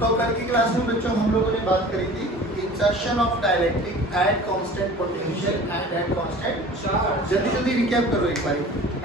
तो कल की क्लास में बच्चों हम लोगों ने बात करी थी insertion of dielectric at constant potential and at constant charge. जल्दी जल्दी रिकैप करो एक बार।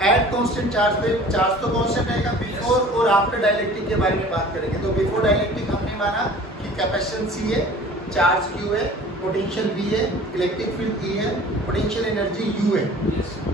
एट कांस्टेंट चार्ज पे चार्ज तो कांस्टेंट रहेगा, बिफोर और आफ्टर डाइलेक्ट्रिक के बारे में बात करेंगे। तो बिफोर डाइलेक्ट्रिक हमने माना कि कैपेसिटेंस C है, चार्ज Q है, पोटेंशियल V है, इलेक्ट्रिक फील्ड E है, पोटेंशियल एनर्जी U है,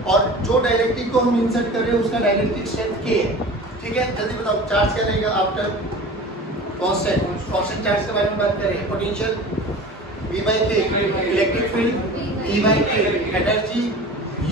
और जो डाइलेक्ट्रिक को हम इंसर्ट कर रहे हैं उसका डाइलेक्ट्रिक स्ट्रेंथ K है। ठीक है, जल्दी बताओ चार्ज क्या रहेगा आफ्टर कांस्टेंट चार्ज के बारे में बात कर रहे हैं। Potential V by K, electric field E by K, energy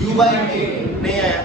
U by K। नहीं आया।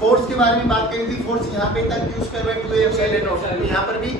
फोर्स के बारे में बात करी थी, फोर्स यहाँ पे तक Q square by 2A epsilon naught, यहाँ पर भी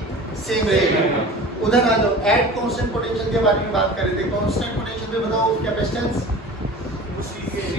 सेम रहेगा। उधर आ जाओ, एट कांस्टेंट पोटेंशियल के बारे में बात कर रहे थे। कांस्टेंट पोटेंशियल पे बताओ कैपेसिटेंस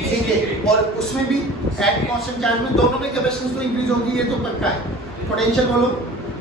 ठीक है, और उसमें भी एट कांस्टेंट चार्ज में दोनों में कैपेसिटेंस तो इंक्रीज होगी, ये तो पक्का है। पोटेंशियल बोलो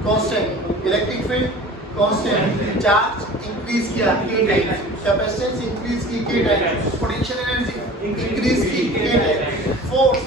constant, electric field constant, charge increase किया K टाइम्स, कैपेसिटेंस इंक्रीज की K times, potential energy increase की K times, force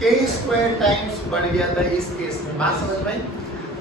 K square times बढ़ गया था इस केस में। बात समझ में?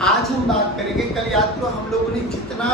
आज हम बात करेंगे, कल याद करो हम लोगों ने जितना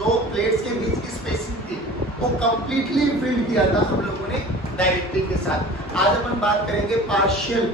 दो प्लेट्स के बीच की स्पेसिंग थी वो कंप्लीटली फिल किया था हम लोगों ने डाइलेक्ट्रिक के साथ। आज अपन बात करेंगे पार्शियल,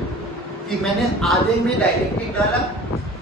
कि मैंने आधे में डाइलेक्ट्रिक डाला,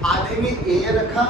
आधे में एयर रखा,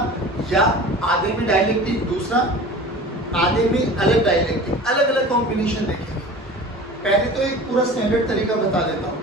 या आधे में डाइलेक्ट्रिक दूसरा, आधे में अलग डाइलेक्ट्रिक, अलग अलग कॉम्बिनेशन देखेंगे। पहले तो एक पूरा स्टैंडर्ड तरीका बता देता हूँ,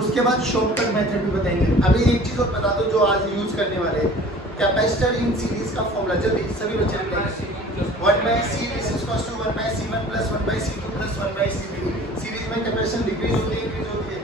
उसके बाद शॉर्टकट मेथड भी बताएंगे। अभी एक चीज और बता दो जो आज यूज करने वाले हैं, कैपेसिटर इन सीरीज का फॉर्मूला जल्दी सभी बच्चे लिखेंगे। 1/C is equals to 1/C1 plus 1/C2 plus 1/C3। Series में कैपेसिटेंस डिक्रीज होती है, इंक्रीज होती है,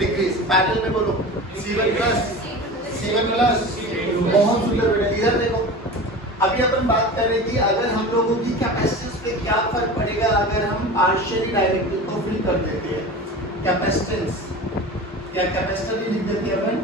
डिक्रीज। पैरेलल में बोलो C1 plus बहुत सुंदर बेटा। इधर देखो, अभी अपन बात कर रहे थे अगर हम लोगों की कैपेसिटेंस पे क्या फर्क पड़ेगा अगर हम पार्शियली डाइलेक्ट्रिक को फिल कर देते हैं। कैपेसिटेंस या कैपेसिटर भी लिख देते हैं अपन,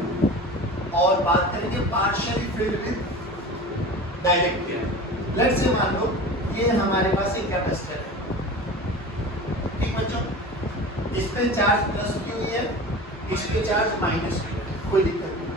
और बात करेंगे partially filled with dielectric. Let's say मान लो ये हमारे पास एक कैपेसिटर है, ठीक बच्चों, इस पे चार्ज प्लस Q है, इस पे चार्ज माइनस Q है, कोई दिक्कत नहीं।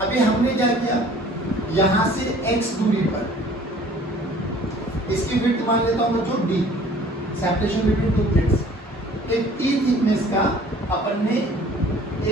अभी हमने क्या किया, यहां से x दूरी पर इसकी विड्थ मान लेता हूं बच्चों D, separation between two plates. एक T थिकनेस का अपन ने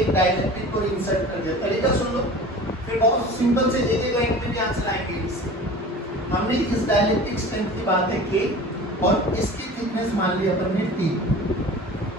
एक डाइलेक्ट्रिक को इंसर्ट कर दिया। तरीका सुन लो, फिर बहुत सिंपल से एक एक लाइन में भी आंसर आएंगे इससे। हमने इस डाइलेक्ट्रिक स्ट्रेंथ की बात है K, और इसकी थिकनेस मान ली अपन ने T।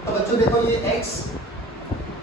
तो बच्चों देखो ये x,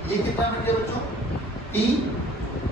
ये कितना बन गया बच्चों T,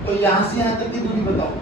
तो यहां से यहां तक की दूरी बताओ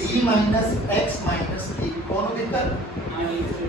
T minus x minus T, कौन हो दिक्कत?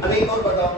अब एक और बताओ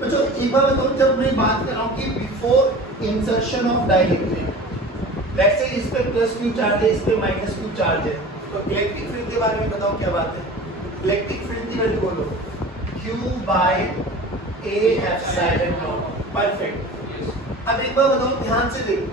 बच्चों, एक बार बताओ, जब मैं बात कर रहा हूँ कि before insertion of dielectric, let's say इस पे प्लस Q चार्ज है, इस पे माइनस Q चार्ज है, तो इलेक्ट्रिक फील्ड के बारे में बताओ क्या बात है। इलेक्ट्रिक फील्ड की वैल्यू बोलो Q by A epsilon not. Perfect. अब एक बार बताओ, ध्यान से देखो,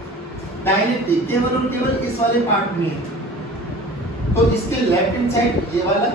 डाइलेक्ट्रिक केवल और केवल इस वाले पार्ट में है, तो इसके लेफ्ट हैंड साइड ये वाला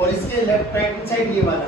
और इसके लेफ्ट राइट हैंड साइड ये वाला,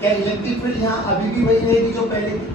क्या इलेक्ट्रिक फील्ड यहाँ अभी भी वही रहेगी जो पहले थी?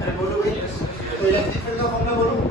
अरे बोलो भाई, तो इलेक्ट्रिक फील्ड का फॉर्मूला बोलो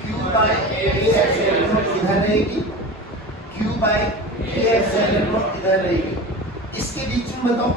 Q by A epsilon not इधर रहेगी, Q by A epsilon not इधर रहेगी। इसके बीच में बताओ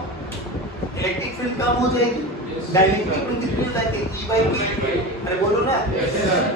इलेक्ट्रिक फील्ड कम हो जाएगी, डाइलेक्ट्रिक में कितनी हो जाएगी E by K। अरे बोलो ना,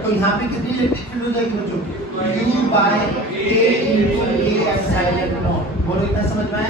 तो यहाँ पे कितनी इलेक्ट्रिक फील्ड हो जाएगी बच्चों? Q by A into A epsilon not. बोलो इतना समझ में आया?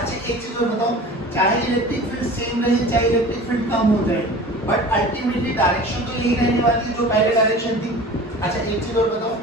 अच्छा एक चीज और बताओ, चाहे इलेक्ट्रिक फील्ड सेम रहे चाहे इलेक्ट्रिक फील्ड कम हो जाए, बट अल्टीमेटली डायरेक्शन तो यही रहने वाली है जो पहले डायरेक्शन थी। अच्छा एक चीज और बताओ,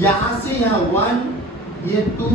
यहाँ से यहाँ 1, ये 2,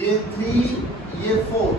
ये 3, ये 4,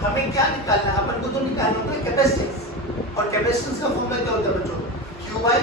हमें क्या निकालना है? अपन को तो निकालना होता है कैपेसिटेंस, और कैपेसिटेंस का फॉर्मूला क्या होता है बच्चों? Q by,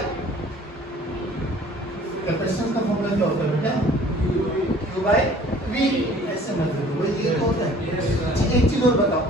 कैपेसिटेंस का फॉर्मूला क्या होता है बेटा? Q by V। ऐसे मत करो, ये तो होता है। एक चीज और बताओ,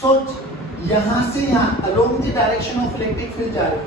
सोच, यहाँ से यहाँ along the direction of electric field जा रहे हो,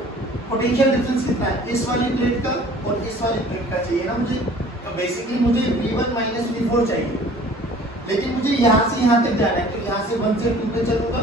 पोटेंशियल डिफरेंस कितना है? इस वाली प्लेट का और इस वाली प्लेट का चाहिए ना मुझे, तो बेसिकली मुझे V1 माइनस V4 चाहिए, लेकिन मुझे यहाँ से यहाँ तक जाना है, तो यहाँ से 1 से 2 पे चलूंगा,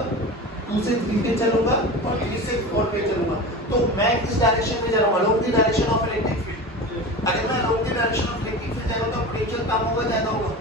2 से 3 पे चलूंगा, और 3 से 4 पे चलूंगा। तो मैं किस डायरेक्शन में जा रहा हूँ? Along the direction of electric field. अगर मैं along the direction of electric field जा रहा हूँ तो पोटेंशियल कम होगा ज्यादा होगा?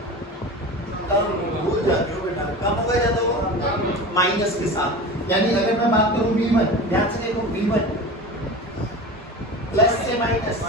भूल जाते हो बेटा, कम होगा ज्यादा होगा माइनस के साथ। यानी अगर मैं बात करूं V1, ध्यान से देखो V1 प्लस से माइनस,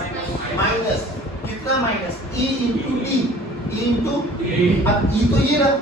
माइनस कितना minus E into D, E into अब E तो ये रहा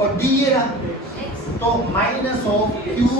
और D ये रहा, तो minus of Q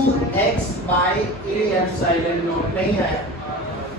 X by A epsilon not नहीं आया।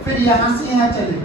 फिर यहाँ से यहाँ चले,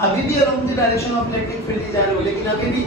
अभी भी along the direction of electric field जा रहे हो, लेकिन अभी भी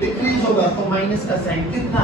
डिक्रीज होगा, तो माइनस का साइन कितना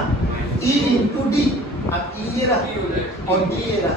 E इंटू डी, अब E ये रहा और D ये रहा,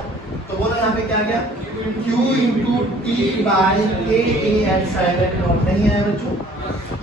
तो बोलो यहाँ पे क्या गया Q इंटू टी बाई के ए एप्सिलॉन नॉट नहीं आया बच्चों।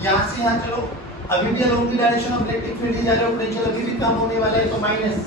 यहाँ से यहाँ चलो, अभी भी along the direction of electric field जा रहे हो, पोटेंशियल अभी भी कम होने वाला है, तो माइनस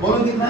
बोलो कितना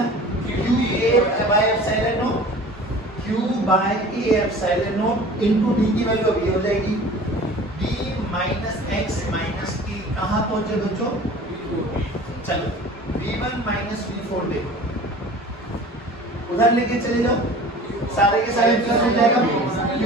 Q A by epsilon naught, Q by A epsilon naught into D की वैल्यू अभी हो जाएगी D minus x minus t। कहाँ पहुंचे बच्चों, चलो V1 माइनस V4 देखो, उधर लेके चले जाओ, सारे के सारे प्लस हो जाएगा Q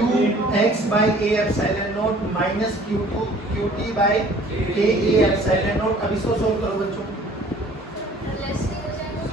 x by A epsilon naught minus Q2 QT by K A epsilon naught. अब इसको सोल्व करो बच्चों,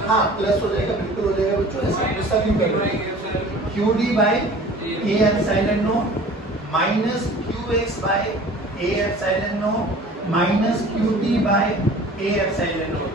हाँ प्लस हो जाएगा, बिल्कुल हो जाएगा बच्चों, ऐसा भी कर लो Q D by A epsilon naught minus Q X by A epsilon naught minus Q T by A epsilon naught.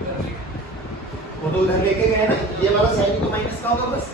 वो तो उधर लेके गए ना, ये वाला साइन तो माइनस का होगा बस।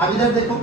अब इधर देखो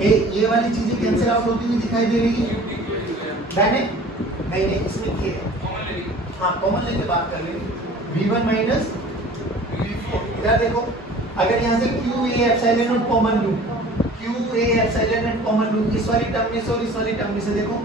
ये वाली चीजें कैंसिल आउट होती हुई दिखाई दे रही है, मैंने नहीं इसमें के है, हाँ कॉमन लेके बात कर लेंगे V1 माइनस इधर देखो, अगर यहाँ से Q A epsilon not common लूं, Q A epsilon not common लूं, इस वाली टर्म में से और इस वाली टर्म में से देखो,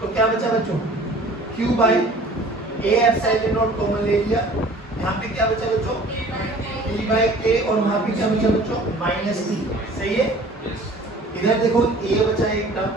तो क्या बचा बच्चों Q by A epsilon not common ले लिया, यहाँ पे क्या बचा बच्चों P बाई K और वहाँ पे क्या बचा बच्चों माइनस T, सही है। इधर देखो A बचा एक term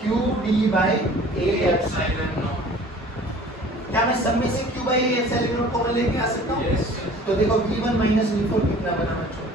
Q D by A epsilon not, क्या मैं सब में से Q by A epsilon not common लेके आ सकता हूँ, तो देखो V1 माइनस V4 कितना बना बच्चों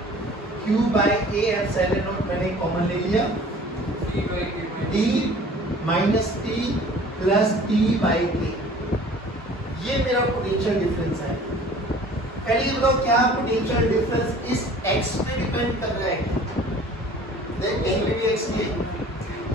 Q by A epsilon not मैंने कॉमन ले लिया, D minus T plus T by K, ये मेरा पोटेंशियल डिफरेंस है। पहले ये बताओ क्या पोटेंशियल डिफरेंस इस x पे डिपेंड कर रहा है, देख कहीं पे भी x है,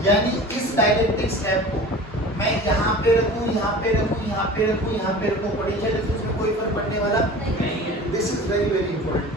यानी इस डाइलेक्ट्रिक स्लैब को मैं यहाँ पे रखूँ, यहाँ पे रखूँ, यहाँ पे रखूँ, यहाँ पे रखूँ, पोटेंशियल डिफरेंस में कोई फर्क पड़ने वाला नहीं। This is very very important,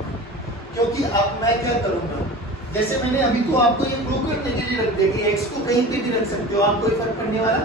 क्योंकि अब मैं क्या करूँगा, जैसे मैंने अभी तो आपको ये प्रूव करने के लिए रख दिया कि x को कहीं पे भी रख सकते हो, आपको कोई फर्क पड़ने वाला।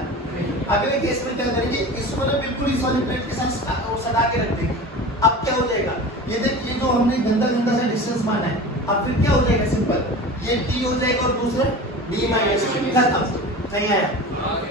अगले केस में क्या करेंगे, इसको ना बिल्कुल इस वाली प्लेट के साथ सटा के रख देंगे। अब क्या हो जाएगा, ये देखिए जो हमने गंदा गंदा सा डिस्टेंस माना है, अब फिर क्या हो जाएगा सिंपल, ये t हो जाएगा और दूसरा d माइनस खत्म, नहीं आया।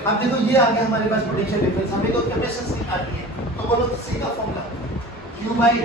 अब देखो ये आ गया हमारे पास पोटेंशियल डिफरेंस, हमें तो कैपेसिटेंस निकालनी है, तो बोलो c का फॉर्मूला q बाई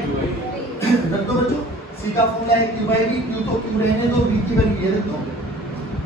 रख दो बच्चों, c का फॉर्मूला है q बाई v, q तो q रहने दो, v की वैल्यू ये रख दो,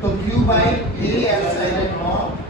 तो q by a epsilon not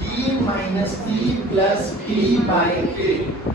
d minus t plus p by k।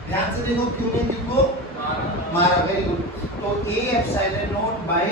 ध्यान से देखो q ने q को मारा, वेरी गुड, तो a epsilon not by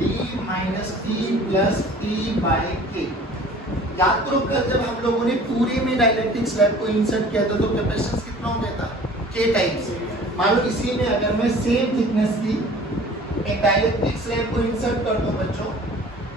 d minus t plus p by k। याद करो कल जब हम लोगों ने पूरे में डाइलेक्ट्रिक स्लैब को इंसर्ट किया था तो कैपेसिटेंस कितना हो गया था k टाइम्स। मान लो इसी में अगर मैं सेम थिकनेस की एक डाइलेक्ट्रिक स्लैब को इंसर्ट कर दूं बच्चों,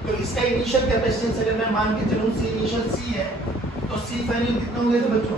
तो इसका इनिशियल कैपेसिटेंस अगर मैं मान के चलूं c इनिशियल c है, तो c फाइनल कितना हो गया था बच्चों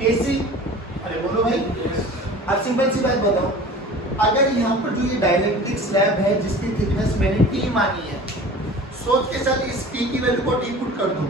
kc। अरे बोलो भाई, अब सिंपल सी बात बताओ, अगर यहाँ पर जो ये डाइलेक्ट्रिक स्लैब है जिसकी थिकनेस मैंने t मानी है, सोच के साथ इस t की वैल्यू को t पुट कर दूं,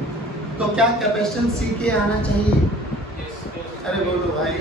तो क्या कैपेसिटेंस c के आना चाहिए? अरे बोलो भाई,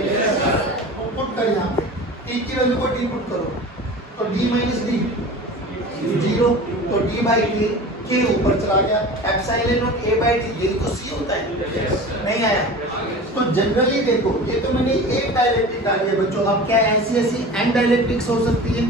पुट कर यहाँ पे t की वैल्यू को t पुट करो, तो d माइनस d 0, तो d बाई k ऊपर चला गया, epsilon naught a by d, यही तो c होता है, नहीं आया। तो जनरली देखो ये तो मैंने एक डाइलेक्ट्रिक डाली है बच्चों, अब क्या ऐसी ऐसी n डाइलेक्ट्रिक्स हो सकती है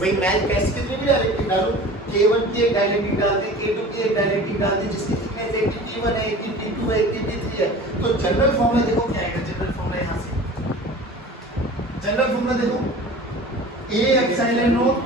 भाई, मैं कैसे कितनी भी डाइलेक्ट्रिक डालूं, k1 की एक डाइलेक्ट्रिक डालते, k2 की एक डाइलेक्ट्रिक डालते जिसकी थिकनेस एक t1 है, एक t2 है, एक t3 है, तो जनरल फॉर्मूला देखो क्या आएगा, जनरल फॉर्मूला यहाँ से, जनरल फॉर्मूला देखो a epsilon not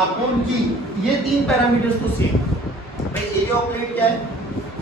upon g, ये तीन पैरामीटर्स तो सेम भाई, एरिया ऑफ प्लेट क्या है,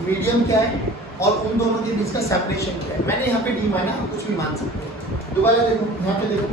मीडियम क्या है, और उन दोनों के बीच का सेपरेशन क्या है। मैंने यहाँ पे डी माना, आप कुछ भी मान सकते हैं। दोबारा देखो, यहाँ पे देखो,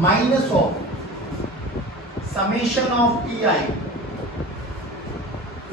minus of summation of T I,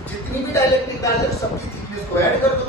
जितनी भी डाइलेक्ट्रिक डाले सबकी थिकनेस को ऐड कर दो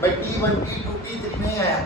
भाई, T1 T2 T3 नहीं आया,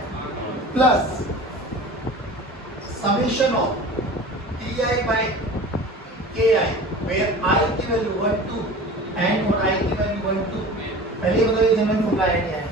plus summation of Ti by Ki, where I की वैल्यू 1 2 and और I की वैल्यू 1 2। पहले बताओ ये जनरल फॉर्मूला है नहीं है।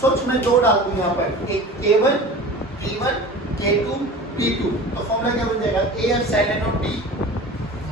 सोच मैं दो डाल दूं यहाँ पर, एक K1 T1 K2 T2, तो फॉर्मूला क्या बन जाएगा, A epsilon not T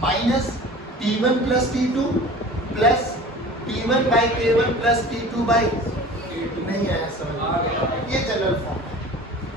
minus T1 plus T2 plus T1 by K1 plus T2 by, नहीं आया समझ, ये जनरल फॉर्म है।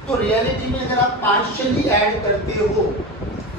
तो रियलिटी में अगर आप पार्शियली ऐड करते हो,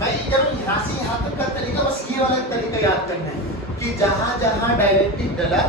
मैं ये कह रहा हूँ यहाँ से यहाँ तक का तरीका, बस ये वाला तरीका याद करना है कि जहाँ जहाँ डाइलेक्ट्रिक डला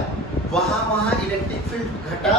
वहाँ वहाँ इलेक्ट्रिक फील्ड घटा,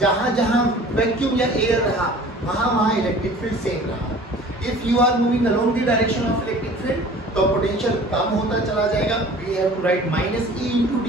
जहाँ जहाँ वैक्यूम या एयर रहा वहाँ वहाँ इलेक्ट्रिक फील्ड सेम रहा। If you are moving along the direction of electric field तो पोटेंशियल कम होता चला जाएगा। We have to write minus E into D,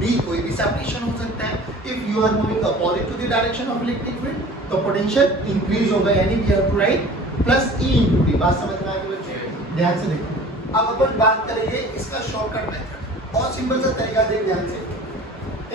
D कोई भी सेपरेशन हो सकता है। If you are moving opposite to the direction of electric field तो पोटेंशियल इंक्रीज होगा, यानी we have to write plus E into D। बात समझ में आ गई बच्चे, ध्यान से देखो। अब अपन बात करेंगे इसका शॉर्टकट मेथड, बहुत सिंपल सा तरीका देख ध्यान से।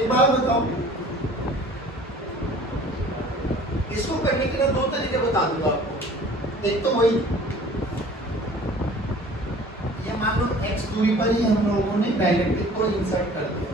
एक बात बताओ, इसको करने के लिए दो तरीके बता दूंगा आपको। एक तो वही, ये मान लो x दूरी पर ही हम लोगों ने डाइलेक्ट्रिक को इंसर्ट कर दिया,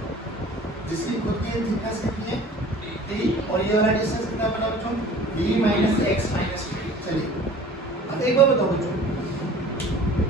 जिसकी खुद की थिकनेस कितनी है t, और ये वाला डिस्टेंस कितना बना बच्चों, d minus x minus t। चलिए अब एक बार बताओ बच्चों,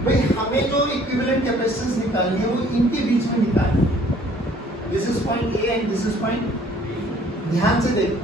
भाई हमें जो इक्विवेलेंट कैपेसिटेंस निकालनी है वो इनके बीच में निकालनी है। This is point A and this is point. ध्यान से देखो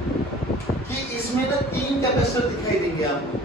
कि इसमें ना तीन कैपेसिटर दिखाई देंगे आपको,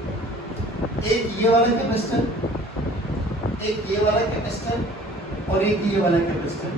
एक ये वाला कैपेसिटर, एक ये वाला कैपेसिटर और एक ये वाला कैपेसिटर।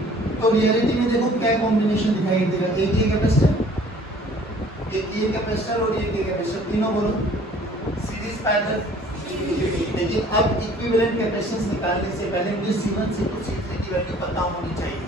तो रियलिटी में देखो क्या कॉम्बिनेशन दिखाई देगा, एक ये कैपेसिटर, एक ये कैपेसिटर और एक ये कैपेसिटर, तीनों बोलो सीरीज पैरेलल। लेकिन अब इक्विवेलेंट कैपेसिटेंस निकालने से पहले मुझे C1 C2 C3 की वैल्यू पता होनी चाहिए।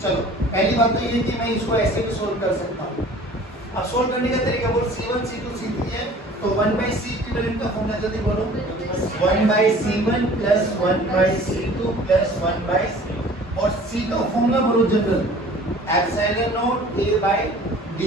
चलो पहली बात तो ये कि मैं इसको ऐसे भी सोल्व कर सकता हूँ। अब सोल्व करने का तरीका बोल, C1 C2 C3 है तो 1/C इक्विवेलेंट का फॉर्मूला जल्दी बोलो, 1/C1 प्लस 1/C2 प्लस 1/, और C का फॉर्मूला बोलो general, epsilon naught A by D,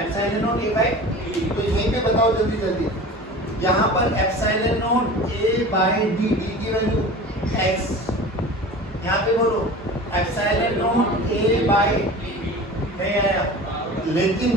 epsilon naught A by D। तो यहीं पे बताओ जल्दी जल्दी, यहाँ पर epsilon naught A by D, D की वैल्यू x, यहाँ पे बोलो एप्सिलॉन नॉट A by, नहीं आया, लेकिन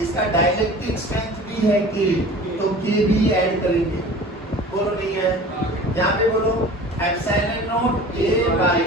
इसका डाइलेक्ट्रिक स्ट्रेंथ भी है K, तो K भी ऐड करेंगे, बोलो नहीं है। यहाँ पे बोलो epsilon naught A by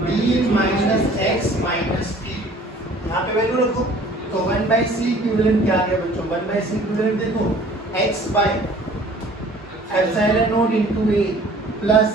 D minus x minus t, यहाँ पे वैल्यू रखो। तो 1/C इक्विवेलेंट क्या आ गया बच्चों, 1/C इक्विवेलेंट देखो x by epsilon naught into A plus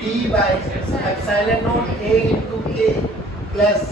t by epsilon naught A into K plus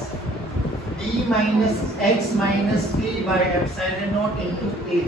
d minus x minus t by epsilon naught into A।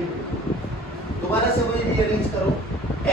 दोबारा से वही रीअरेंज करो,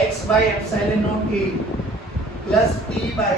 x by epsilon naught A plus t by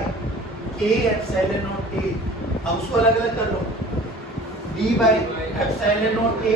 K epsilon naught A। अब उसको अलग अलग कर लो, d by epsilon naught A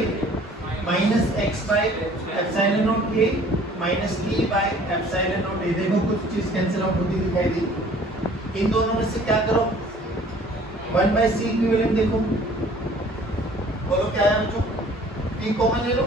minus x by epsilon naught A minus t by epsilon naught A। देखो कुछ चीज कैंसिल आउट होती दिखाई दी, इन दोनों में से क्या करो, 1/C इक्विवेलेंट देखो, बोलो क्या है बच्चों, t कॉमन ले लो,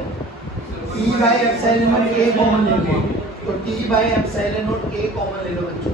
t by epsilon naught A common ले लो, तो t by epsilon naught A common ले लो बच्चों।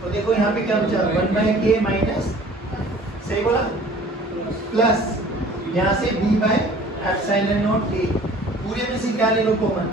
तो देखो यहाँ पे क्या बचा, 1/K माइनस, सही बोला, प्लस यहाँ से d by epsilon naught A, पूरे में से क्या ले लो कॉमन,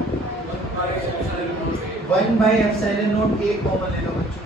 1/एप्सिलॉन नॉट A कॉमन ले लो बच्चों।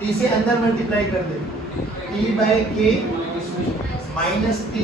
t से अंदर मल्टीप्लाई कर दे, t by K minus t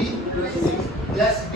plus d।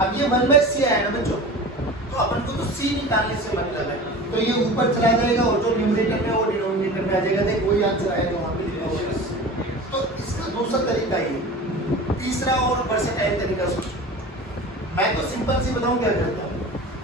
अब ये 1/C आया ना बच्चों, तो अपन को तो C निकालने से मतलब है, तो ये ऊपर चला जाएगा और जो न्यूमरेटर में वो डिनोमिनेटर में आ जाएगा। देख वही आंसर आएगा वहां पे लिखा होगा। तो इसका दूसरा तरीका ये, तीसरा और वर्सेटाइल तरीका सोचो। मैं तो सिंपल सी बताऊं क्या करता हूँ,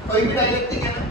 कोई भी डाइलेक्ट्रिक है ना,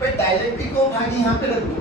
भाई डाइलेक्ट्रिक को उठा के यहाँ पे रख दो,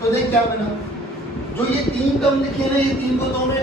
तो देख क्या बना, जो ये तीन टर्म लिखे ना, ये तीन को दोनों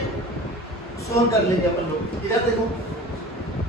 सोल्व कर लेंगे अपन लोग। इधर देखो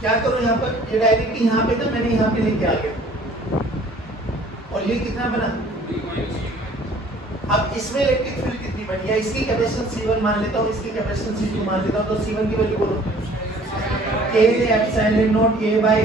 क्या करो, यहाँ पर ये डायरेक्टली यहाँ पे था, मैंने यहाँ पे लेके आ गया और ये कितना बना। अब इसमें इलेक्ट्रिक फील्ड कितनी बनी है, इसकी कैपेसिटेंस C1 मान लेता हूँ, इसकी कैपेसिटेंस C2 मान लेता हूँ, तो C1 की वैल्यू बोलो K epsilon naught A by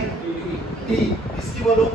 T, इसकी बोलो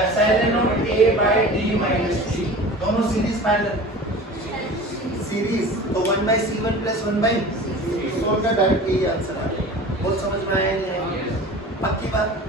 epsilon naught A by D minus T, दोनों सीरीज पैरेलल सीरीज, तो 1 by C1 plus 1 by solve का डायरेक्ट यही आंसर आ गया। बहुत समझ में आया नहीं है, पक्की बात,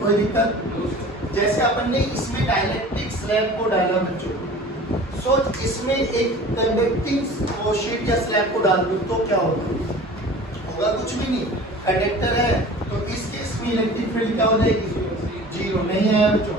कोई दिक्कत। जैसे अपन ने इसमें डाइलेक्ट्रिक स्लैब को डाला बच्चों, सोच इसमें एक कंडक्टिंग शीट या स्लैब को डाल दूं तो क्या होगा, होगा कुछ भी नहीं, कंडक्टर है तो इस केस में इलेक्ट्रिक फील्ड क्या हो जाएगी, जीरो, नहीं आया बच्चों,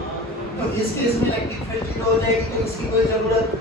तो इस केस में इलेक्ट्रिक फील्ड जीरो हो जाएगी, तो इसकी कोई जरूरत,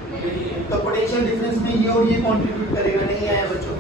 तो पोटेंशियल डिफरेंस में ये और ये कंट्रीब्यूट करेगा, नहीं आया बच्चों,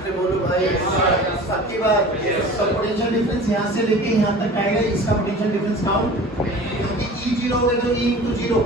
अरे बोलो भाई पक्की बात। तो पोटेंशियल डिफरेंस यहाँ से लेके यहाँ तक आएगा, इसका पोटेंशियल डिफरेंस काउंट, क्योंकि E जीरो हो गया तो E इंटू जीरो,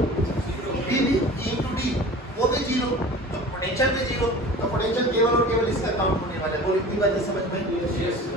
B भी E इंटू D वो भी जीरो, तो पोटेंशियल भी जीरो, तो पोटेंशियल केवल और केवल इसका काउंट होने वाला है। वो इतनी बात समझ में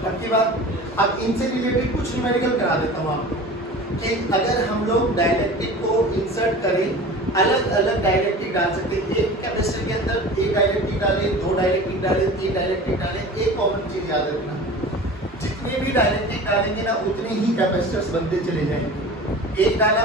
पक्की बात। अब इनसे रिलेटेड कुछ न्यूमेरिकल करा देता हूँ आपको कि अगर हम लोग डाइलेक्ट्रिक को इंसर्ट करें, अलग अलग डाइलेक्ट्रिक डाल सकते हैं, एक कैपेसिटर के अंदर एक डाइलेक्ट्रिक डाले, दो डाइलेक्ट्रिक डाले, तीन डाइलेक्ट्रिक डाले, एक कॉमन चीज याद रखना, जितने भी डाइलेक्ट्रिक डालेंगे ना उतने ही कैपेसिटर्स बनते चले जाएंगे। एक डाला,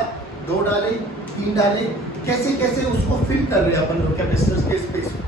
दो डाले, तीन डाले, कैसे कैसे उसको फिल कर रहे हैं अपन लोग कैपेसिटर्स के स्पेस में,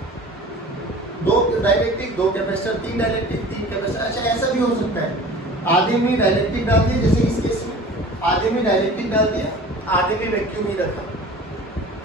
दो डाइलेक्ट्रिक, दो कैपेसिटर, तीन डाइलेक्ट्रिक, तीन कैपेसिटर। अच्छा ऐसा भी हो सकता है आधे में डाइलेक्ट्रिक डाल दिया, जैसे इस केस में आधे में डाइलेक्ट्रिक डाल दिया, आधे में वैक्यूम ही रखा,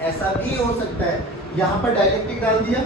ऐसा भी हो सकता है। यहाँ पर डाइलेक्ट्रिक डाल दिया,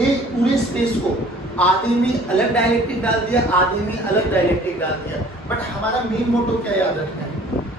एक पूरे स्पेस को आधे में अलग डाइलेक्ट्रिक डाल दिया, आधे में अलग डाइलेक्ट्रिक डाल दिया, बट हमारा मेन मोटो क्या याद रखना है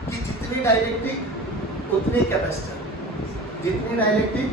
कि जितने डाइलेक्ट्रिक उतने कैपेसिटर, जितने डाइलेक्ट्रिक,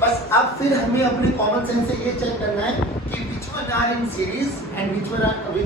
बस अब फिर हमें अपने कॉमन सेंस से ये चेक करना है कि which one are in series and which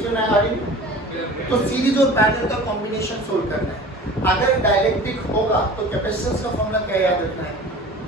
one are in, तो सीरीज और पैरेलल का कॉम्बिनेशन सोल्व करना है। अगर डाइलेक्ट्रिक होगा तो कैपेसिटेंस का फॉर्मूला क्या याद रखना है,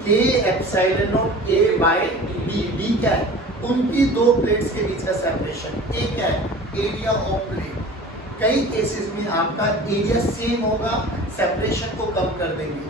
K epsilon naught A by D, D क्या है, उनकी दो प्लेट्स के बीच का सेपरेशन, A क्या है, एरिया ऑफ प्लेट। कई केसेस में आपका एरिया सेम होगा, सेपरेशन को कम कर देंगे,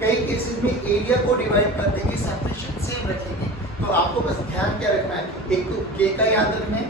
कई केसेस में एरिया को डिवाइड कर देंगे, सेपरेशन सेम रखेंगे। तो आपको बस ध्यान क्या रखना है, एक तो K का याद रखना है,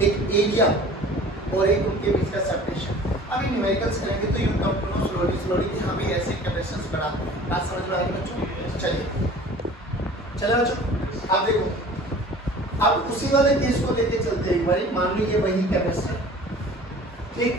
एक एरिया और एक उनके बीच का सेपरेशन। अभी न्यूमेरिकल्स करेंगे तो you come to know slowly कि हमें ऐसे कैपेसिटेंस बना, बात समझ में आ रही है बच्चों। चलिए बच्चों अब देखो, अब उसी वाले केस को लेके चलते हैं एक बार, मान लीजिए वही कैपेसिटर, ठीक,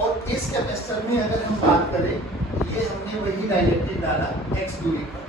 और इस कैपेसिटर में अगर हम बात करें, ये हमने वही डाइलेक्ट्रिक डाला x दूरी पर,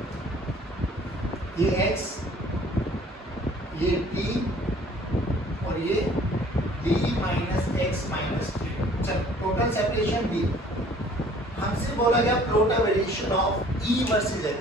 ये x, ये t और ये d minus x minus t, चल टोटल सेपरेशन d। हमसे बोला गया plot a variation of E versus x,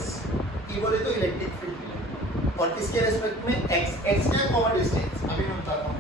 E बोले तो इलेक्ट्रिक फील्ड और किसके रेस्पेक्ट में x, x का कॉमन डिस्टेंस अभी मैं बताता हूँ।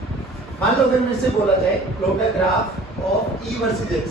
मान लो अगर मेरे से बोला जाए plot a graph of E versus x,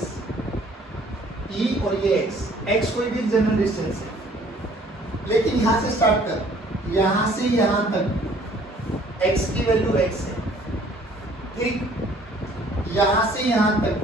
E और ये x कोई भी जनरल डिस्टेंस है, लेकिन यहाँ से स्टार्ट कर, यहाँ से यहाँ तक x की वैल्यू x है, ठीक, यहाँ से यहाँ तक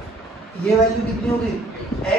ये वैल्यू कितनी हो गई,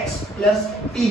x प्लस t,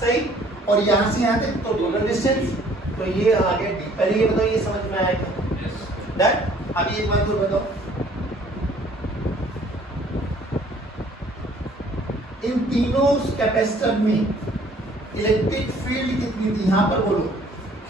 सही, और यहाँ से यहाँ तक तो टोटल डिस्टेंस, तो ये आ गया d। पहले ये बताओ, ये समझ में आया क्या, डन। अभी एक बात और बताओ, इन तीनों कैपेसिटर में इलेक्ट्रिक फील्ड कितनी थी, यहाँ पर बोलो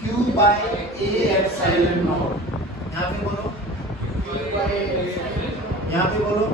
Q by A epsilon naught, यहाँ पे बोलो यहाँ पे बोलो,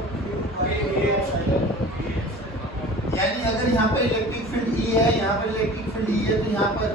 यानी अगर यहाँ पर इलेक्ट्रिक फील्ड E है, यहाँ पर इलेक्ट्रिक फील्ड E है, तो यहाँ पर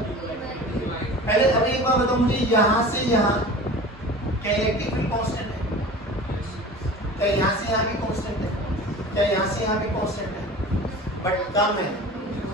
पहले अब एक बार बताओ मुझे, यहाँ से यहाँ क्या इलेक्ट्रिक फील्ड कांस्टेंट है, क्या यहाँ से यहाँ भी कांस्टेंट है, क्या यहाँ से यहाँ भी कांस्टेंट है, बट कम है,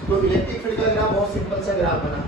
तो इलेक्ट्रिक फील्ड का ग्राफ बहुत सिंपल सा ग्राफ बना,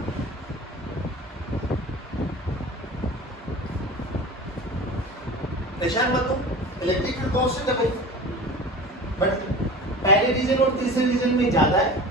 परेशान मत हो, इलेक्ट्रिक फील्ड कांस्टेंट है भाई, बट पहले रीजन और तीसरे रीजन में ज्यादा है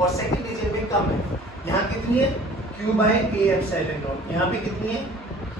और सेकंड रीजन में कम है। यहाँ कितनी है, Q by A epsilon naught, यहाँ पे कितनी है,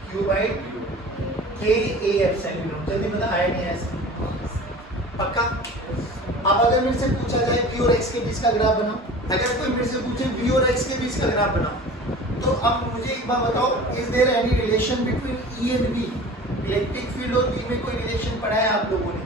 Q बाय के ए एप्सिलॉन नॉट। जल्दी बता आया नहीं ऐसे पक्का। अब अगर मेरे से पूछा जाए v और x के बीच का ग्राफ बनाओ, अगर कोई मेरे से पूछे v और x के बीच का ग्राफ बनाओ, तो अब मुझे एक बात बताओ, is there any relation between E and B? Electric field और B में कोई रिलेशन पढ़ा है आप लोगों ने?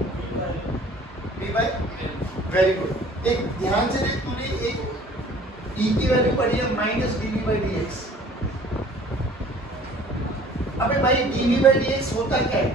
B by very good. एक ध्यान से देख, तूने एक E की वैल्यू पढ़ी है माइनस dV/dx। अबे भाई dV/dx होता क्या है?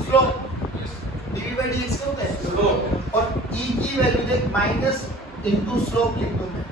स्लोप। dV/dx क्या होता है? स्लोप। और E की वैल्यू देख माइनस इनटू स्लोप लिख दूं मैं।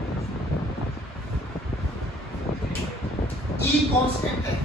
E कांस्टेंट है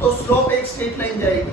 तो स्लोप एक स्ट्रेट लाइन जाएगी,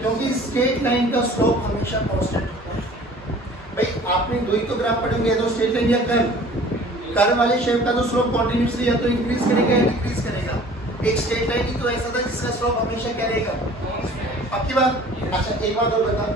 क्योंकि स्ट्रेट लाइन का स्लोप हमेशा कांस्टेंट होता है। भाई आपने दो ही तो ग्राफ पढ़ेंगे, तो स्ट्रेट लाइन या कर्व। कर्व वाले शेप का तो स्लोप कंटीन्यूअसली या तो इंक्रीज करेगा या डिक्रीज करेगा। एक स्ट्रेट लाइन ही तो ऐसा था जिसका स्लोप हमेशा क्या रहेगा? पक्की बात। अच्छा एक बात और बता,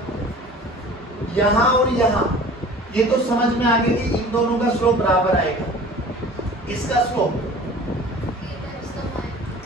यहाँ और यहाँ ये तो समझ में आ गया कि इन दोनों का स्लोप बराबर आएगा, इसका स्लोप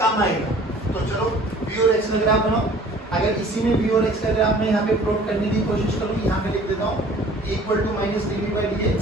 कम आएगा। तो चलो v और x का ग्राफ बनाओ। अगर इसी में v और x का ग्राफ मैं यहाँ पे प्लॉट करने की कोशिश करूँ, यहाँ पे लिख देता हूँ equal to minus dV/dx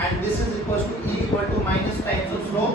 and this is equal to E equal to minus times of slope,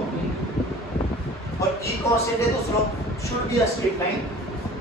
और E कांस्टेंट है तो slope should be a straight line.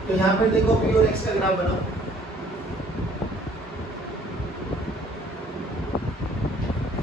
तो यहाँ पे देखो v और x का ग्राफ बनाओ।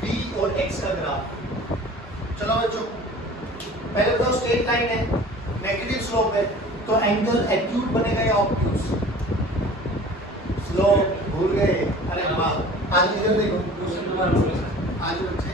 v और x का ग्राफ, चलो बच्चों पहले बताओ, स्ट्रेट लाइन है, नेगेटिव स्लोप है, तो एंगल एक्यूट बनेगा या ऑब्ट्यूज? स्लोप भूल गए? अरे वाह, आज इधर देखो, आज बच्चे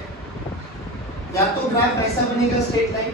या तो ग्राफ ऐसा बनेगा स्ट्रेट लाइन,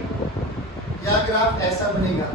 या ग्राफ ऐसा बनेगा।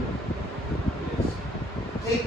ठीक,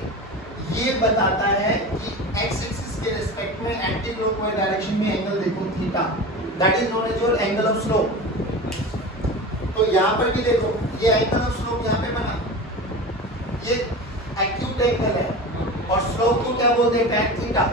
ये बताता है कि x एक्सिस के रिस्पेक्ट में एंटी क्लॉकवाइज डायरेक्शन में एंगल देखो theta, that is known as your angle of slope. तो यहाँ पर भी देखो, ये एंगल ऑफ स्लोप यहाँ पे बना, ये एक्यूट एंगल है, और स्लोप को क्या बोलते हैं? tan theta.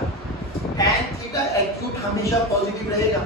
tan theta acute हमेशा पॉजिटिव रहेगा,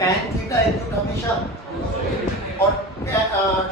tan थीटा एक्यूट हमेशा, और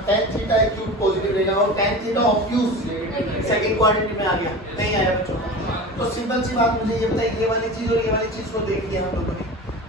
tan थीटा एक्यूट पॉजिटिव रहेगा, और tan theta obtuse second quadrant में आ गया, नहीं आया बच्चों। तो सिंपल सी बात, मुझे ये बताइए, ये वाली चीज और ये वाली चीज को देख लिया हम लोगों ने,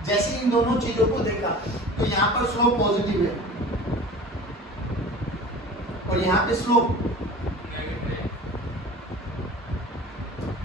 जैसे इन दोनों चीजों को देखा तो यहाँ पर स्लोप पॉजिटिव है और यहाँ पे स्लोप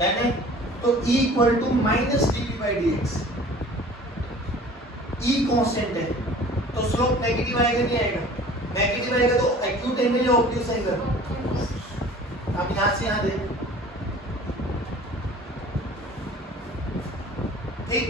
है, तो E equal to minus dV/dx। E constant है तो स्लोप नेगेटिव आएगा नहीं आएगा? नेगेटिव आएगा तो एक्यूट एंगल या ऑब्ट्यूज एंगल? अब यहाँ से यहाँ देख, ठीक,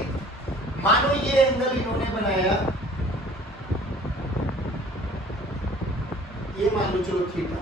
मानो ये एंगल इन्होंने बनाया, ये मान लो चलो थीटा,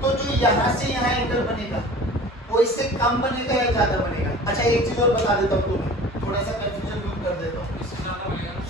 तो जो यहाँ से यहाँ एंगल बनेगा वो इससे कम बनेगा या ज्यादा बनेगा? अच्छा एक चीज और बता देता हूँ तुम्हें, थोड़ा सा कंफ्यूजन दूर कर देता हूँ।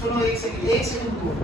सुनो एक सेकंड दूर,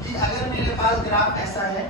कि अगर मेरे पास ग्राफ ऐसा है,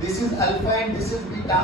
this is alpha and this is beta,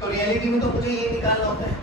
तो रियलिटी में तो मुझे ये निकालना होता है,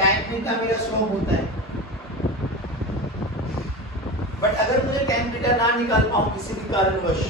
tan बीटा मेरा स्लोप होता है। बट अगर मुझे tan बीटा ना निकाल पाऊँ किसी भी कारणवश,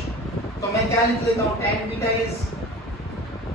तो मैं क्या लिख लेता हूँ? tan beta is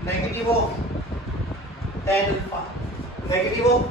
negative of tan alpha, negative of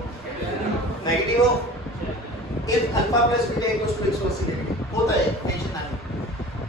if alpha plus beta equals to x negative होता है, टेंशन ना ले।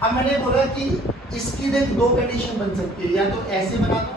अब मैंने बोला कि इसकी देख दो कंडीशन बन सकती है, या तो ऐसे बना दो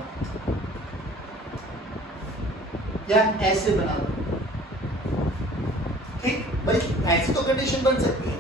या ऐसे बना दो। ठीक भाई, ऐसी तो कंडीशन बन सकती है,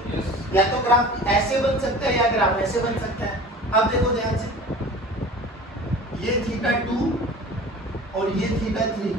या तो ग्राफ ऐसे बन सकता है या ग्राफ ऐसे बन सकता है। अब देखो ध्यान से, ये थीटा 2 और ये थीटा 3।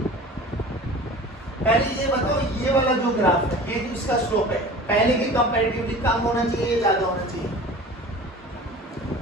पहले ये बताओ, ये वाला जो ग्राफ है, ये जो इसका स्लोप है, पहले के कंपैरेटिवली कम होना चाहिए या ज्यादा होना चाहिए?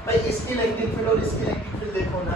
भाई इसकी इलेक्ट्रिक फील्ड और इसकी इलेक्ट्रिक फील्ड देखो ना,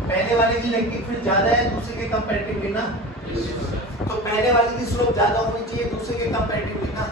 पहले वाले की इलेक्ट्रिक फील्ड ज्यादा है दूसरे के कंपैरेटिवली ना, तो पहले वाले की स्लोप ज्यादा होनी चाहिए दूसरे के कंपैरेटिवली ना,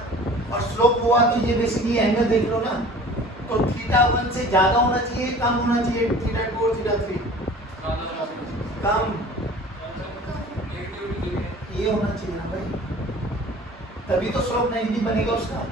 और स्लोप हुआ तो ये बेसिकली एंगल देख लो ना, तो थीटा 1 से ज्यादा होना चाहिए कम होना चाहिए? थीटा 2 और थीटा 3 कम, ये होना चाहिए ना भाई, तभी तो स्लोप नेगेटिव बनेगा उसका।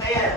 नहीं आया?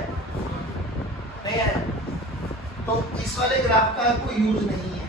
तो इस वाले ग्राफ का कोई यूज नहीं है।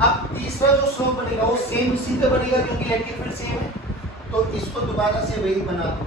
अब तीसरा जो स्लोप बनेगा वो सेम इसी पे बनेगा क्योंकि इलेक्ट्रिक फील्ड सेम है, तो इसको दोबारा से वही बना दो,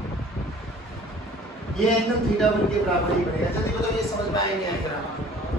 ये एंगल थीटा 1 के बराबर ही बनेगा। जल्दी बताओ ये समझ में आया नहीं आया?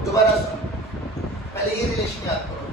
दोबारा सुनो, पहले ये रिलेशन याद करो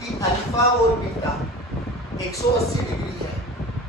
कि अल्फा और बीटा 180 डिग्री है,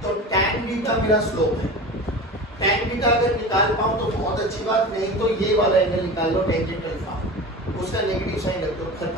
तो tan बीटा मेरा स्लोप है। tan बीटा अगर निकाल पाऊं तो बहुत अच्छी बात, नहीं तो ये वाला एंगल निकाल लो टेंजेंट अल्फा, उसका नेगेटिव साइन रख दो, खत्म।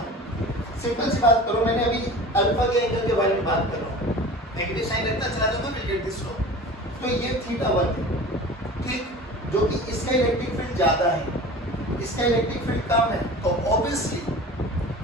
सिंपल सी बात करो, मैंने अभी अल्फा के एंगल के बारे में बात कर रहा हूं, नेगेटिव साइन रखता चला दूंगा, विल गेट दिस स्लोप। तो ये थीटा 1 है, ठीक, जो कि इसका इलेक्ट्रिक फील्ड ज्यादा है, इसका इलेक्ट्रिक फील्ड कम है, तो ऑब्वियसली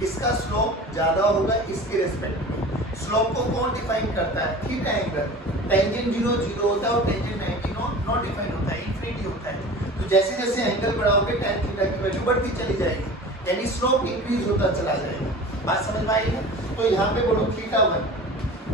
इसका स्लोप ज्यादा होगा इसके रेस्पेक्ट में। स्लोप को कौन डिफाइन करता है? Theta angle. टेंजेंट 0 0 होता है और टेंजेंट 90 नॉट डिफाइन होता है, इंफिनिटी होता है। तो जैसे जैसे एंगल बढ़ाओगे tan थीटा की वैल्यू बढ़ती चली जाएगी, यानी स्लोप इंक्रीज होता चला जाएगा। बात समझ में आई है? तो यहाँ पे बोलो थीटा 1,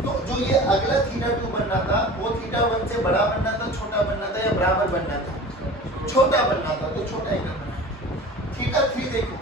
तो जो ये अगला थीटा 2 बनना था वो थीटा 1 से बड़ा बनना था, छोटा बनना था, या बराबर बनना था? छोटा बनना था, तो छोटा एंगल बना। थीटा 3 देखो,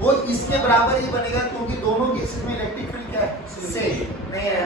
वो इसके बराबर ही बनेगा क्योंकि दोनों केसेस में इलेक्ट्रिक फील्ड क्या है? सेम नहीं है।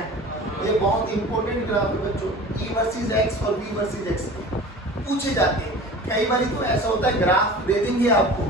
ये बहुत इंपॉर्टेंट ग्राफ है बच्चों, E वर्सेस X और V वर्सेस X पूछे जाते हैं। कई बार तो ऐसा होता है ग्राफ दे देंगे आपको,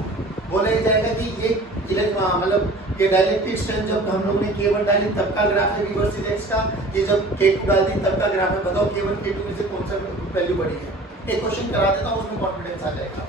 बोला जाएगा कि ये मतलब ये डायरेक्टिव स्ट्रेंथ जब हम लोगों ने K1 डाली तब का ग्राफ है V वर्सेस X का, ये जब K2 डाल दी तब का ग्राफ है, बताओ K1 K2 में से कौन सा वैल्यू बढ़ी है? एक क्वेश्चन करा देता हूँ, उसमें कॉन्फिडेंस आ जाएगा।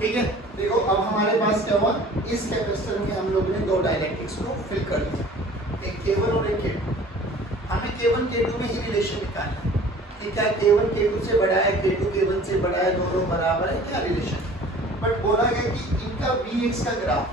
ठीक है, देखो अब हमारे पास क्या हुआ, इस कैपेसिटर में हम लोग ने दो डायलेक्ट्रिक्स को फिल कर दिया, एक K1 और एक K2। हमें K1 K2 में ही रिलेशन निकालना है कि क्या K1 K2 से बड़ा है, K2 K1 से बड़ा है, दोनों बराबर है, क्या रिलेशन। बट बोला गया कि इनका Vx का ग्राफ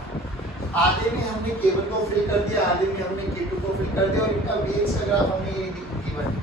आधे में हमने K1 को फिल कर दिया, आधे में हमने K2 को फिल कर दिया, और इनका Vx का ग्राफ हमने ये गिवन है।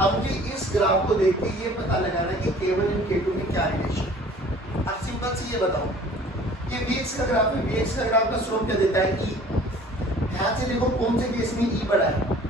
अब मुझे इस ग्राफ को देख के ये पता लगाना है कि K1 और K2 में क्या रिलेशन। अब सिंपल से ये बताओ, ये Vx का ग्राफ है, Vx का ग्राफ का स्लोप क्या देता है? E। ध्यान से देखो कौन से केस में E बड़ा है,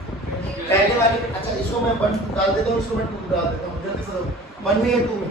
पहले वाले। अच्छा इसको मैं 1 डाल देता हूँ, इसको मैं 2 डाल देता हूँ, जल्दी बताओ 1 में या 2 में?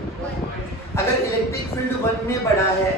अगर इलेक्ट्रिक फील्ड 1 में बड़ा है,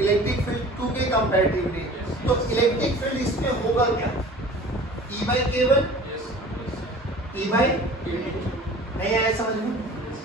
इलेक्ट्रिक फील्ड 2 के कंपैरेटिवली, तो इलेक्ट्रिक फील्ड इसमें होगा क्या? E/K1, E/K2 नहीं आया समझ में?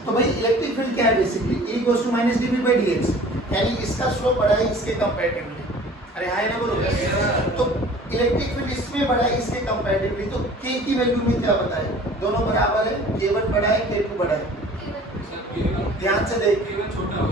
तो भाई इलेक्ट्रिक फील्ड क्या है बेसिकली? E = -dV/dx, यानी इसका स्लोप बड़ा है इसके कंपैरेटिवली। अरे हां ना बोलो। तो इलेक्ट्रिक फील्ड इसमें बड़ा है इसके कंपैरेटिवली, तो K की वैल्यू में क्या बताए? दोनों बराबर है, K1 बड़ा है, K2 बड़ा है। ध्यान से देख,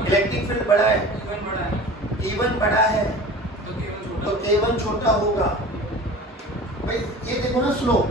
इलेक्ट्रिक फील्ड बड़ा है, E1 बड़ा है, तो K1 छोटा होगा। भाई ये देखो ना स्लोप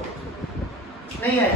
नहीं है,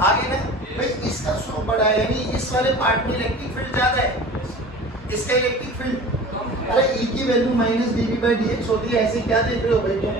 आगे ना भाई इसका स्लोप बड़ा है, यानी इस वाले पार्ट में इलेक्ट्रिक फील्ड ज्यादा है, इसका इलेक्ट्रिक फील्ड। अरे E की वैल्यू -dV/dx होती है, ऐसे क्या देख रहे हो भाई तुम?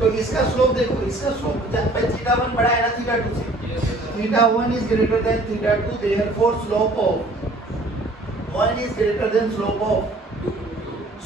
तो इसका स्लोप देखो, इसका स्लोप भाई थीटा 1 बड़ा है ना थीटा 2 से, theta 1 is greater than theta 2, therefore slope of 1 is greater than slope of.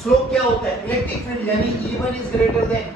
Slope क्या होता है? इलेक्ट्रिक फील्ड, यानी E1 is greater than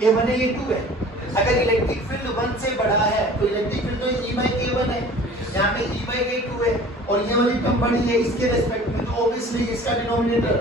K1 है, ये 2 है। अगर इलेक्ट्रिक फील्ड 1 से बड़ा है तो इलेक्ट्रिक फील्ड तो E/K1 है, यहाँ पे E/K2 है, और ये वाली टर्म बड़ी है इसके रेस्पेक्ट में, तो ऑब्वियसली इसका डिनोमिनेटर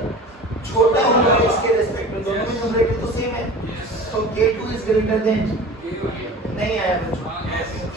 छोटा होगा इसके रेस्पेक्ट में, दोनों में न्यूमरेटर तो सेम है, तो K2 इज ग्रेटर देन। नहीं आया बच्चों,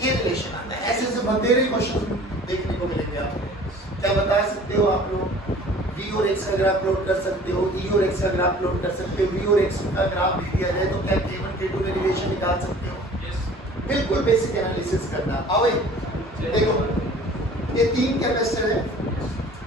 ये रिलेशन आता है। ऐसे ऐसे बतेरे क्वेश्चन देखने को मिलेंगे आपको। क्या बता सकते हो आप लोग? V और X का ग्राफ प्लॉट कर सकते हो, E और X का ग्राफ प्लॉट कर सकते हो, V और X का ग्राफ दे दिया जाए तो क्या K1 K2 में रिलेशन निकाल सकते हो? बिल्कुल बेसिक एनालिसिस करना। आओ देखो, ये 3 कैपेसिटर है,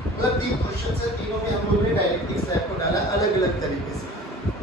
मतलब 3 क्वेश्चन है, तीनों में हम लोगों ने डायरेक्ट्रिक्स टाइप को डाला अलग अलग तरीके से।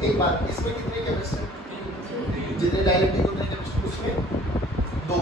एक बात, इसमें कितने कैपेसिटर? जितने डायरेक्ट्रिक उतने कैपेसिटर, उसमें 2।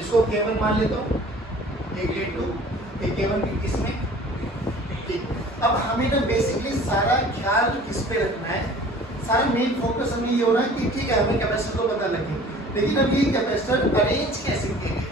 इसको K1 मान लेता हूँ, एक K2, एक K1 इसमें। अब हमें ना बेसिकली सारा ख्याल किस पे रखना है, सारा मेन फोकस हमें ये हो रहा है कि ठीक है हमें कैपेसिटर तो पता लगे, लेकिन अब ये कैपेसिटर अरेंज कैसे किए,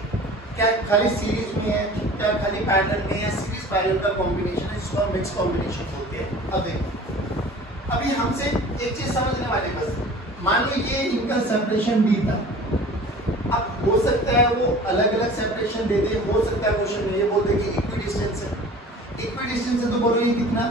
क्या खाली सीरीज में है, क्या खाली पैरेलल में, या सीरीज पैरेलल का कॉम्बिनेशन है, जिसको हम मिक्स कॉम्बिनेशन बोलते हैं। अब देखो, अभी हमसे एक चीज समझने वाले बस, मान लो ये इनका सेपरेशन D था, अब हो सकता है वो अलग अलग सेपरेशन दे दे, हो सकता है क्वेश्चन में ये बोलते कि इक्वी डिस्टेंस है, इक्विडिस्टेंस है तो बोलो ये कितना,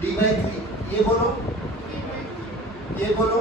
d/3। ये बोलो, ये बोलो।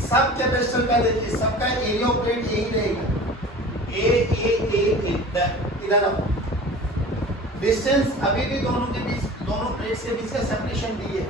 सब कैपेसिटर का देखिए, सबका एरिया ऑफ प्लेट यही रहेगा, a इधर आओ। डिस्टेंस अभी भी दोनों के बीच, दोनों प्लेट्स के बीच का सेपरेशन दी है,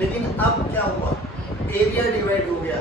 लेकिन अब क्या हुआ, एरिया डिवाइड हो गया।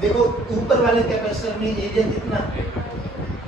देखो ऊपर वाले कैपेसिटर में एरिया कितना,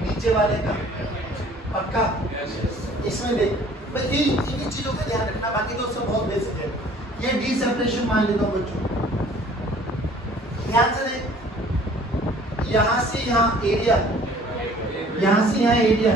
नीचे वाले का पक्का। इसमें देख बस ये इन चीजों का ध्यान रखना, बाकी तो सब बहुत बेसिक है। ये डी सेपरेशन मान लेता हूँ बच्चों, ध्यान से देख, यहाँ से यहाँ एरिया, यहाँ से यहाँ एरिया।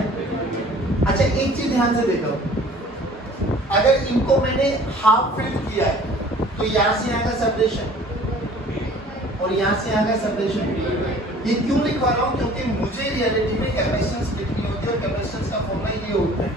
अच्छा एक चीज ध्यान से देखो, अगर इनको मैंने हाफ फिल किया है तो यहाँ से यहाँ का सेपरेशन और यहाँ से यहाँ का सेपरेशन। ये क्यों लिखवा रहा हूँ, क्योंकि मुझे रियलिटी में कैपेसिटेंस लिखनी होती है और कैपेसिटेंस का फॉर्मूला ये होता है।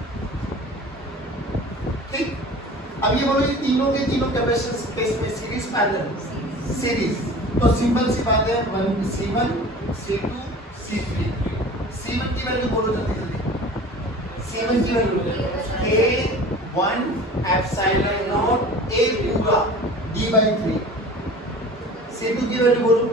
ठीक, अब ये बोलो ये तीनों के तीनों कैपेसिटेंस केस में सीरीज पैरेलल, सीरीज तो सिंपल सी बात है, C1 C2 C3। C1 की वैल्यू बोलो जल्दी जल्दी, C1 की value K1 epsilon naught A पूरा d/3। C2 की वैल्यू बोलो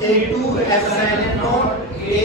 K2 epsilon naught A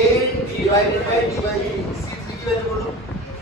divided by d/3। C3 की वैल्यू बोलो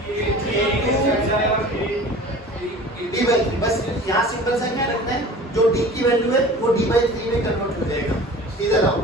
K2 d/3। बस यहाँ सिंपल सा क्या रखना है, जो d की वैल्यू है वो d/3 में कन्वर्ट हो जाएगा। इधर आओ,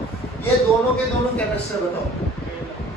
ये दोनों के दोनों कैपेसिटर बताओ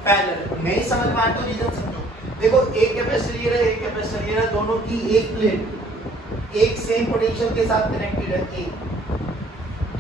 पैरेलल। नहीं समझ में आए तो रीजन समझो। देखो एक कैपेसिटर ये रहा, एक कैपेसिटर ये रहा, दोनों की एक प्लेट एक सेम पोटेंशियल के साथ कनेक्टेड है, ए।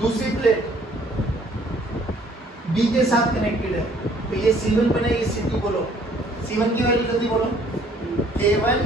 दूसरी प्लेट बी के साथ कनेक्टेड है, तो ये C1 बने, ये C2 बोलो। C1 की वैल्यू जल्दी बोलो K1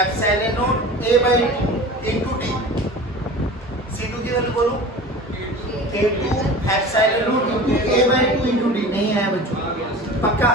epsilon not A/2 into d। C2 की वैल्यू बोलो K2 epsilon naught into A/2 into d। नहीं आया बच्चों, पक्का।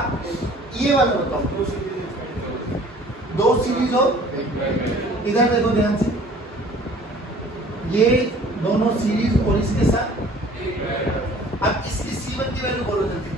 ये वाला बताओ, दो सीरीज हो, इधर देखो ध्यान से, ये दोनों सीरीज और इसके साथ। अब इसकी C1 की वैल्यू बोलो जल्दी,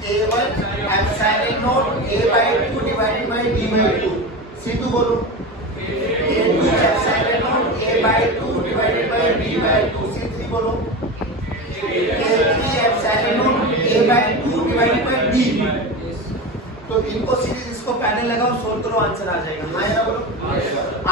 K1 epsilon not A/2 divided by d/2। C2 बोलो K2 epsilon not A/2 divided by d/2। C3 बोलो K3 epsilon not A/2 divided by d। तो इनको सीरीज, इसको पैनल लगाओ, सोल्व करो, आंसर आ जाएगा। हाँ या ना बोलो।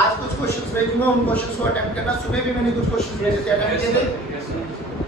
आज कुछ क्वेश्चंस भेजूंगा, उन क्वेश्चंस को अटेम्प्ट करना। सुबह भी मैंने कुछ क्वेश्चंस भेजे थे, अटेम्प्ट किए थे।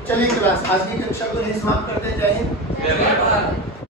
चलिए क्लास आज की कक्षा को यहीं समाप्त करते हैं। जय हिंद।